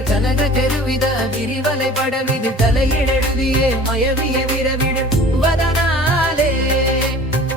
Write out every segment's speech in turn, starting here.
நகர் கனக தெருவித விரிவலை படவிது தலையிடெழுதியே மயவிய விரவிடு வதனாலே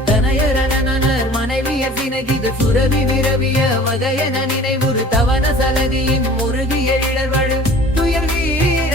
தனையரணனர் மனைவிய சினகிது சுரவி விரவிய வகையன நினைவுறு தவன சலதியின் முருகிய இடர்வழு துயர் வீர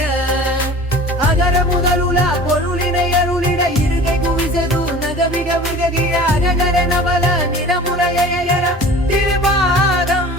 அகர முதலுலா பொருளினை அருளிட இருகை குவிசது நகவிக விககிய அககர நவல நிறமுறையர திருபாதம்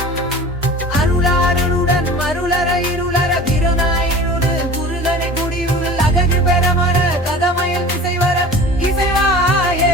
அருளாருடன் மருளர இருளர விருநாயினுடு குருகனை குடியுள் அககு பெறமர கதமயில் இசைவர இசைவாயே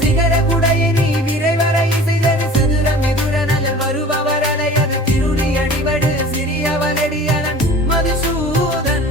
சிகர குடைய நீ விரைவர இசைதரு செதுர மெதுர நல வருபவர் அலையது திருடி அடிவடு சிறியவலடியலன் மதுசூதன்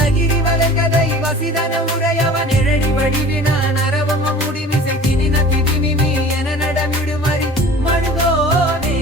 தகிரி வளர்கதை வசிதன உரையவன் எழடி வடிவினான் அரவம் முடிமிசை திணின திதிமிமி என நடமிடுமறி மடுதோனே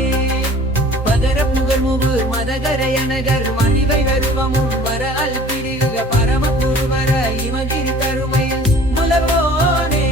பகர புகழ் முகு மதகரையனகர் மணிவை வருவமும் வர அல் பிரியுக பரம குருவர இமகிரி கருமையில் முலவோனே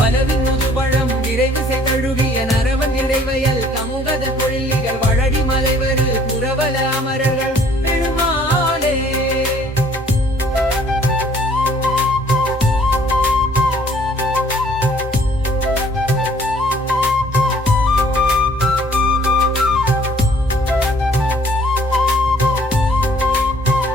பலவின் முதுபழம் விரைவு செய்தழுகிய நரவன் இடைவயல் கமுகத பொழிலிகள் வழடி மலைவரு புறவல அமரர்கள் பெருமாளே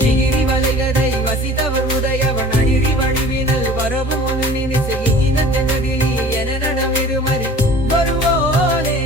ஜிகிரி வலைகதை வசித்தவர் உதயவன் அழிரி வடிவினல் வரவும் ஒன்னினி செய்யின தென்னதிலி என நடமிருமறி வருவோனே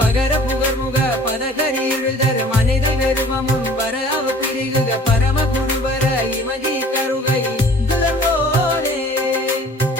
பகர புகர்முக பதகரி எழுதர் மனிதை வெறுமமும் வர அவ பிரிகுக பரம குருவர இமகி கருகை துலர்வோனே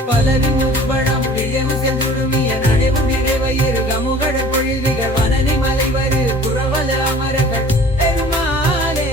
பலவி முதுபழம் விழவு சென்றுருமிய நடைவு நிறைவயிறு கமுகட பொழில்விகள் வனனி மலைவரு புறவல அமரர்கள் பெருமாளே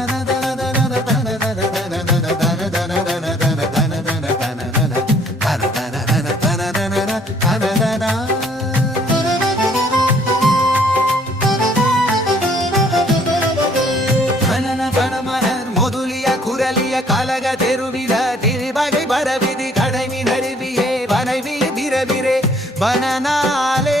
கலக தெருவில திருவகை பரவிதி கடைமி நடுவியே வனைவி விரவிரே வனநாளே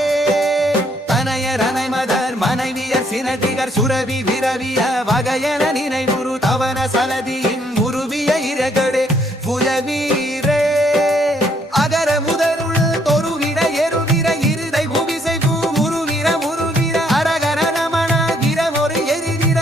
தனையர் அனைமதர் மனைவியர் சினதிகர் சுரவி விரவிய வகையன நினைவுறு தவன சலதியின் உருவிய இரகடே புலவீரே அகர முதருள் தொருவிட எருவிர இருதை புவிசைவு முருவிர முருவிர அரகர நமன இரமொரு எரிதிர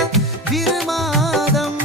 திருமாதம்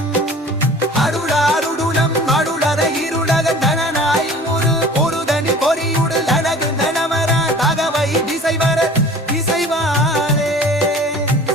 அருளாருடுலம் அருளர இருளக தனநாய் முரு பொருதனி பொறியுடல் அழகு தனமர தகவை திசைவர இசைவாரே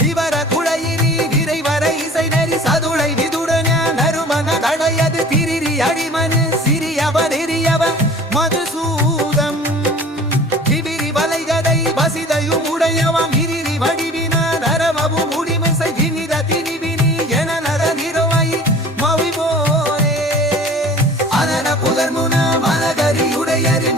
சிவர குழையிரி விரைவர இசை நெறி சதுளை விதுடன நறுமன தடையது திரிரி அடிமனு சிறியவ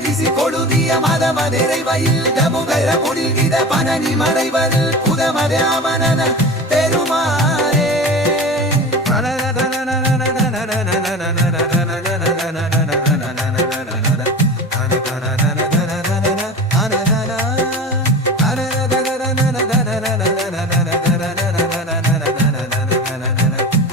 திசி கொழுதிய மதம நிறைவையில் டமுகர முடிகித பனனி மறைவரில் புதமத அமனன பெருமாறே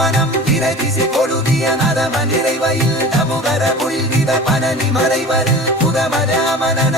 மனம் திசி கொழுதிய நதம நிறைவையில் டமுகர முழ்கித பனனி மறைவரில் புதமத அமனன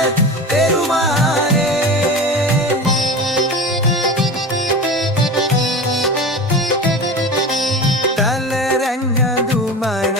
பெருமாறே ತಲರಂಗದುಮಣ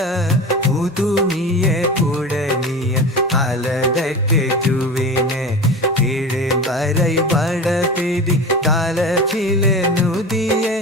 ಮುದುಮಿಯ ಪುಡನಿಯ ಅಲದಕ್ಕೆ ಜುವಿನೆ ಇಳೆ ಬರೈ ಬಡಪಿದಿ ಕಾಲ ಚಿಲೆ ನುದಿಯೇ